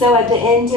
So at the end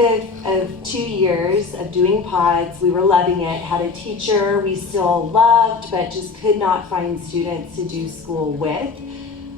of 2 years of doing pods, we were loving it, had a teacher we still loved, but just could not find students to do school with.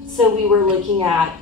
So we were looking at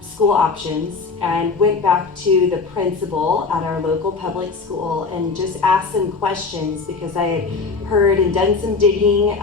school options and went back to the principal at our local public school and just asked some questions because I had heard and done some digging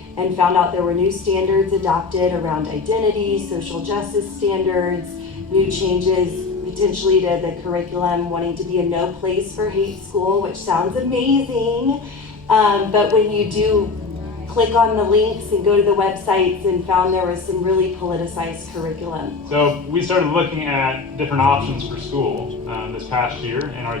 and found out there were new standards adopted around identity, social justice standards, new changes potentially to the curriculum, wanting to be a no place for hate school, which sounds amazing. But when you do click on the links and go to the websites, and found there was some really politicized curriculum. So we started looking at different options for school this past year, and our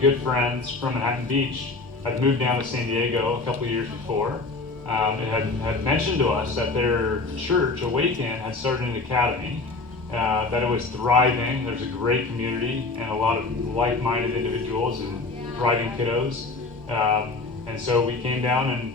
good friends from Manhattan Beach had moved down to San Diego a couple of years before. It had mentioned to us that their church, Awaken, had started an academy, that it was thriving. There's a great community and a lot of like-minded individuals and thriving kiddos. And so we came down and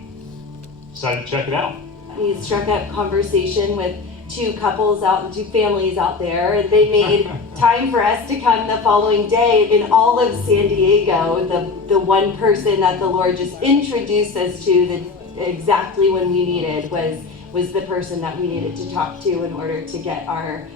decided to check it out. We struck up conversation with two families out there, and they made time for us to come the following day. In all of San Diego, the one person that the Lord just introduced us to exactly when we needed was the person that we needed to talk to in order to get our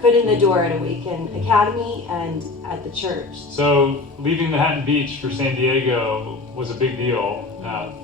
foot in the door at Awaken Academy and at the church. So leaving Manhattan Beach for San Diego was a big deal.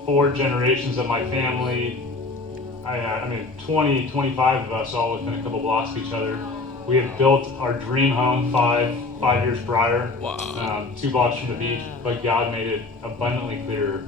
4 generations of my family, 20, 25 of us all within a couple blocks of each other. We had built our dream home five years prior, 2 blocks from the beach, but God made it abundantly clear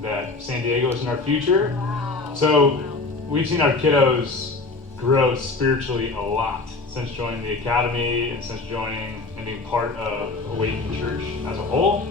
that San Diego is in our future. So we've seen our kiddos grow spiritually a lot since joining the academy and since joining and being part of Awaken Church as a whole.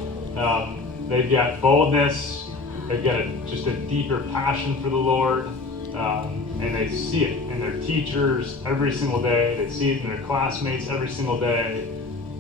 They've got boldness, they've got just a deeper passion for the Lord, and they see it in their teachers every single day. They see it in their classmates every single day,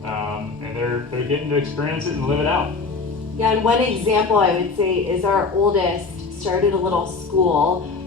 and they're getting to experience it and live it out. Yeah, and one example I would say is our oldest started a little school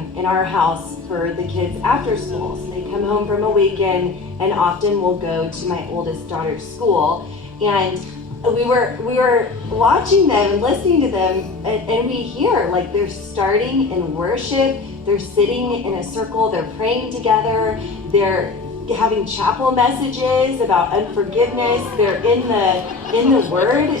in our house for the kids after school. So they come home from Awaken and often will go to my oldest daughter's school. And we were watching them and listening to them, and we hear like they're starting in worship, they're sitting in a circle, they're praying together, they're having chapel messages about unforgiveness, they're in the Word,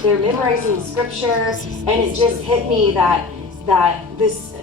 they're memorizing scripture, and it just hit me that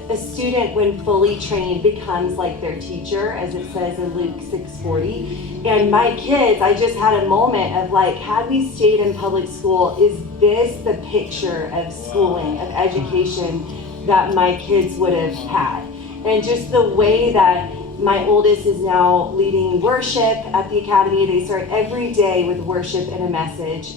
a student, when fully trained, becomes like their teacher, as it says in Luke 6:40. And my kids, I just had a moment of like, had we stayed in public school, is this the picture of schooling, of education that my kids would have had? And just the way that my oldest is now leading worship at the academy. They start every day with worship and a message,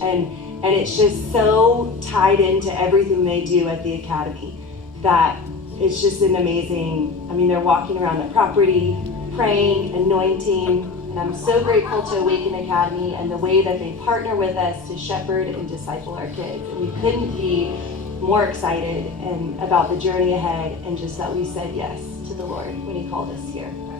and it's just so tied into everything they do at the academy that it's just an amazing, they're walking around the property, praying, anointing, and I'm so grateful to Awaken Academy and the way that they partner with us to shepherd and disciple our kids. And we couldn't be more excited and about the journey ahead, and just that we said yes to the Lord when He called us here.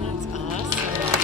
That's awesome.